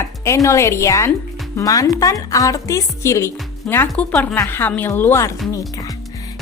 Ingat Enno Lerian, mantan artis cilik, ngaku pernah hamil luar nikah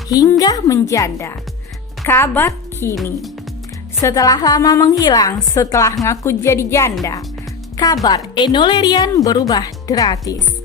hingga menjanda. Kabar kini, setelah lama menghilang setelah ngaku jadi janda, kabar Enno Lerian berubah drastis.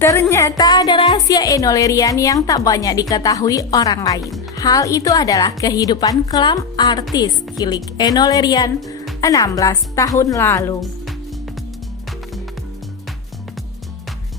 Ternyata ada rahasia Enno Lerian yang tak banyak diketahui orang lain. Hal itu adalah kehidupan kelam artis cilik Enno Lerian 16 tahun lalu.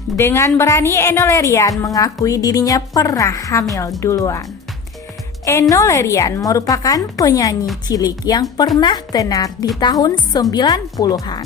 Dengan berani Enno Lerian mengakui dirinya pernah hamil duluan. Enno Lerian merupakan penyanyi cilik yang pernah tenar di tahun 90-an.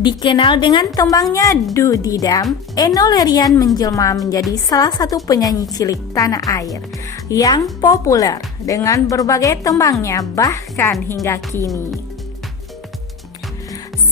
Dikenal dengan tembangnya Du Didam, Enno Lerian menjelma menjadi salah satu penyanyi cilik tanah air yang populer dengan berbagai tembangnya bahkan hingga kini.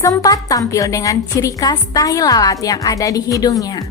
Sempat tampil dengan ciri khas tahi lalat yang ada di hidungnya,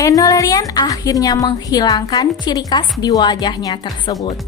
Enno Lerian akhirnya menghilangkan ciri khas di wajahnya tersebut.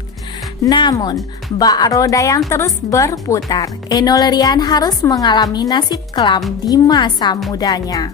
Namun, bak roda yang terus berputar, Enno Lerian harus mengalami nasib kelam di masa mudanya.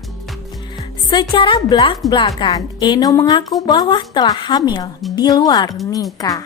Secara belak-belakan, Enno mengaku bahwa telah hamil di luar nikah.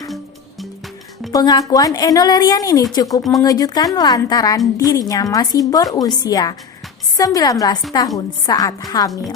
Pengakuan Enno Lerian ini cukup mengejutkan lantaran dirinya masih berusia 19 tahun saat hamil.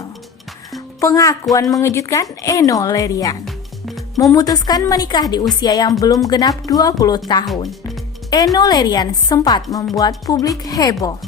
Pengakuan mengejutkan Enno Lerian. Memutuskan menikah di usia yang belum genap 20 tahun. Enno Lerian sempat membuat publik heboh.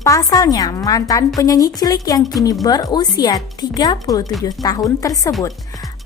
Pasalnya, mantan penyanyi cilik yang kini berusia 37 tahun tersebut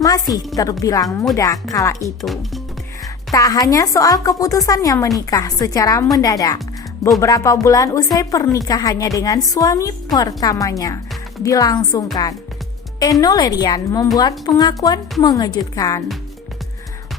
masih terbilang muda kala itu. Tak hanya soal keputusannya menikah secara mendadak, beberapa bulan usai pernikahannya dengan suami pertamanya dilangsungkan, Enno Lerian membuat pengakuan mengejutkan.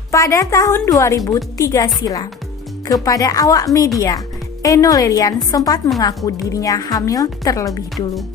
Pada tahun 2003 silam, kepada awak media, Enno Lerian sempat mengaku dirinya hamil terlebih dulu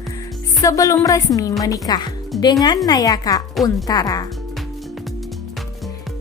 sebelum resmi menikah dengan Nayaka Untara.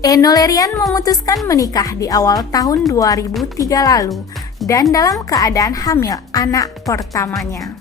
Enno Lerian memutuskan menikah di awal tahun 2003 lalu dan dalam keadaan hamil anak pertamanya.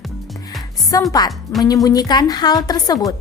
Sempat menyembunyikan hal tersebut.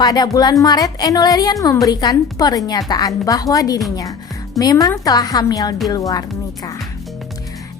Pada bulan Maret, Enno Lerian memberikan pernyataan bahwa dirinya memang telah hamil di luar nikah.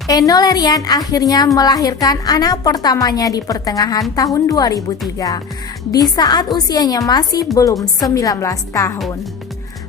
Enno Lerian akhirnya melahirkan anak pertamanya di pertengahan tahun 2003 di saat usianya masih belum 19 tahun.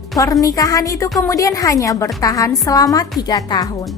Pernikahan itu kemudian hanya bertahan selama 3 tahun.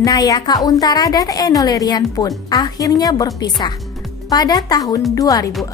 Nayaka Untara dan Enno Lerian pun akhirnya berpisah pada tahun 2006.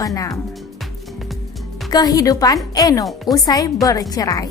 Kehidupan Enno usai bercerai.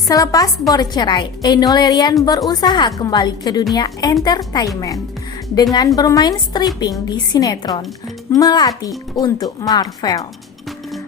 Selepas bercerai, Enno Lerian berusaha kembali ke dunia entertainment dengan bermain stripping di sinetron Melati untuk Marvel.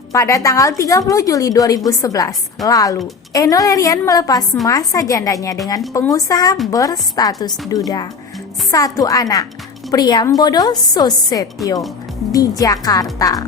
Pada tanggal 30 Juli 2011 lalu, Enno Lerian melepas masa jandanya dengan pengusaha berstatus duda, satu anak, Priambodo Susetio, di Jakarta.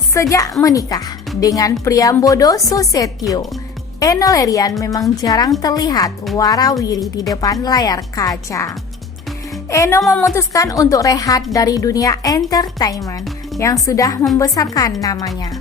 Sejak menikah dengan Priambodo Susetio, Enno Lerian memang jarang terlihat warawiri di depan layar kaca. Enno memutuskan untuk rehat dari dunia entertainment yang sudah membesarkan namanya.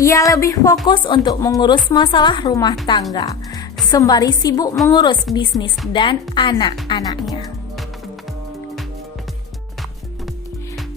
Ia lebih fokus untuk mengurus masalah rumah tangga, sembari sibuk mengurus bisnis dan anak-anaknya.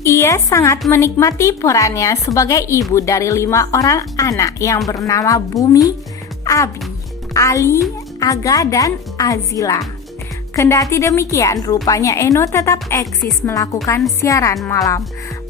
Ia sangat menikmati perannya sebagai ibu dari 5 orang anak yang bernama Bumi, Abi, Ali, Aga, dan Azila. Kendati demikian, rupanya Enno tetap eksis melakukan siaran malam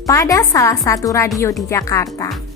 pada salah satu radio di Jakarta.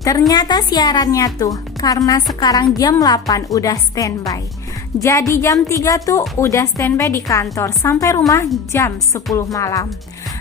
Ternyata siarannya tuh karena sekarang jam 8 udah standby. Jadi jam 3 tuh udah standby di kantor sampai rumah jam 10 malam.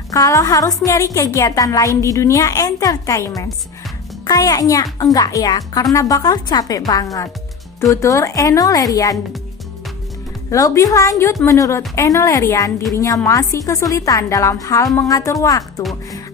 Kalau harus nyari kegiatan lain di dunia entertainment, kayaknya enggak ya, karena bakal capek banget, tutur Enno Lerian. Lebih lanjut, menurut Enno Lerian, dirinya masih kesulitan dalam hal mengatur waktu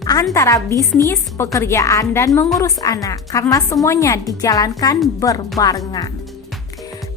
antara bisnis, pekerjaan, dan mengurus anak karena semuanya dijalankan berbarengan.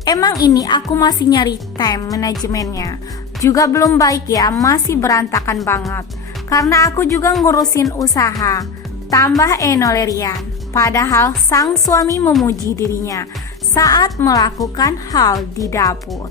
Emang ini aku masih nyari time manajemennya, juga belum baik ya, masih berantakan banget. karena aku juga ngurusin usaha, tambah Eno Lerian. Padahal sang suami memuji dirinya saat melakukan hal di dapur.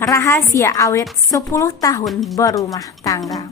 Rahasia awet 10 tahun berumah tangga.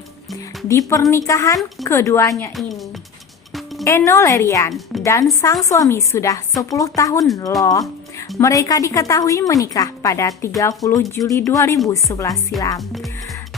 Di pernikahan keduanya ini, Eno Lerian dan sang suami sudah 10 tahun loh. Mereka diketahui menikah pada 30 Juli 2011 silam.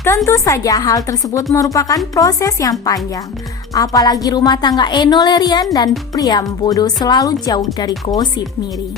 Tentu saja hal tersebut merupakan proses yang panjang. Apalagi rumah tangga Eno Lerian dan Priambodo selalu jauh dari gosip miring.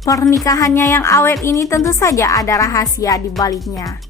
Pernikahannya yang awet ini tentu saja ada rahasia di baliknya.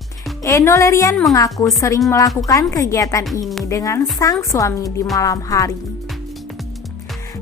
Eno Lerian mengaku sering melakukan kegiatan ini dengan sang suami di malam hari.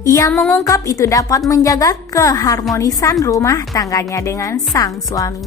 Ia mengungkap itu dapat menjaga keharmonisan rumah tangganya dengan sang suami.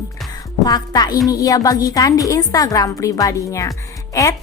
Fakta ini ia bagikan di Instagram pribadinya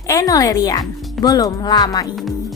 @enolerian belum lama ini.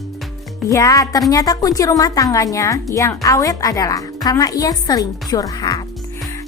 Ya, ternyata kunci rumah tangganya yang awet adalah karena ia sering curhat.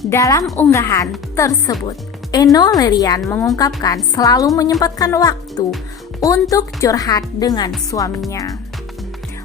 Dalam unggahan tersebut, Eno Lerian mengungkapkan selalu menyempatkan waktu untuk curhat dengan suaminya.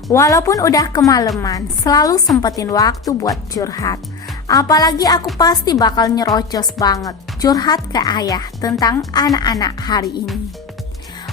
Walaupun udah kemalaman, selalu sempetin waktu buat curhat. Apalagi aku pasti bakal nyerocos banget curhat ke ayah tentang anak-anak hari ini.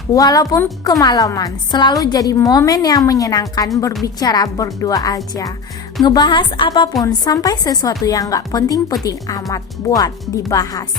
Walaupun kemalaman, selalu jadi momen yang menyenangkan berbicara berdua aja. Ngebahas apapun sampai sesuatu yang gak penting-penting amat buat dibahas.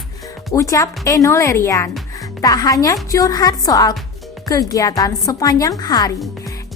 Ucap Eno Lerian. Tak hanya curhat soal kegiatan sepanjang hari,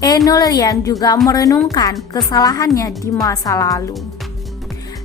Eno Lerian juga merenungkan kesalahannya di masa lalu.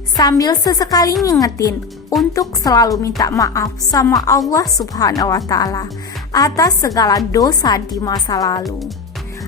Sambil sesekali ngingetin untuk selalu minta maaf sama Allah Subhanahu wa Ta'ala atas segala dosa di masa lalu.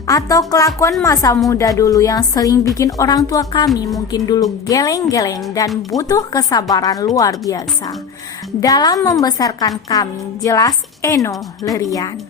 Atau kelakuan masa muda dulu yang sering bikin orang tua kami mungkin dulu geleng-geleng dan butuh kesabaran luar biasa dalam membesarkan kami, jelas Eno Lerian.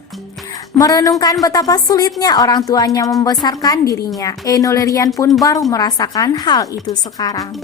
Merenungkan betapa sulitnya orang tuanya membesarkan dirinya, Eno Lerian pun baru merasakan hal itu sekarang.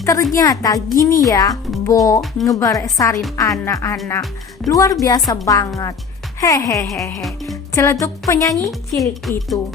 Ternyata gini ya, Bo, ngebesarin anak-anak. Luar biasa banget. Hehehehe, celetuk penyanyi cilik itu.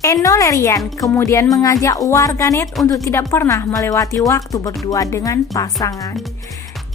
Eno Lerian kemudian mengajak warganet untuk tidak pernah melewati waktu berdua dengan pasangan.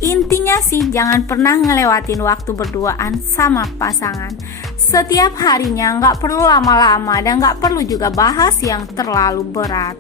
Intinya sih jangan pernah ngelewatin waktu berduaan sama pasangan. Setiap harinya nggak perlu lama-lama dan nggak perlu juga bahas yang terlalu berat.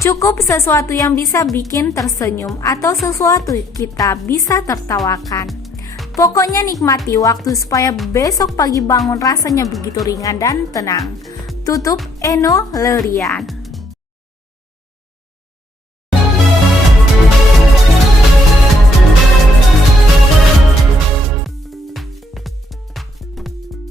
Cukup sesuatu yang bisa bikin tersenyum atau sesuatu kita bisa tertawakan. Pokoknya nikmati waktu supaya besok pagi bangun rasanya begitu ringan dan tenang. Tutup Eno Lerian.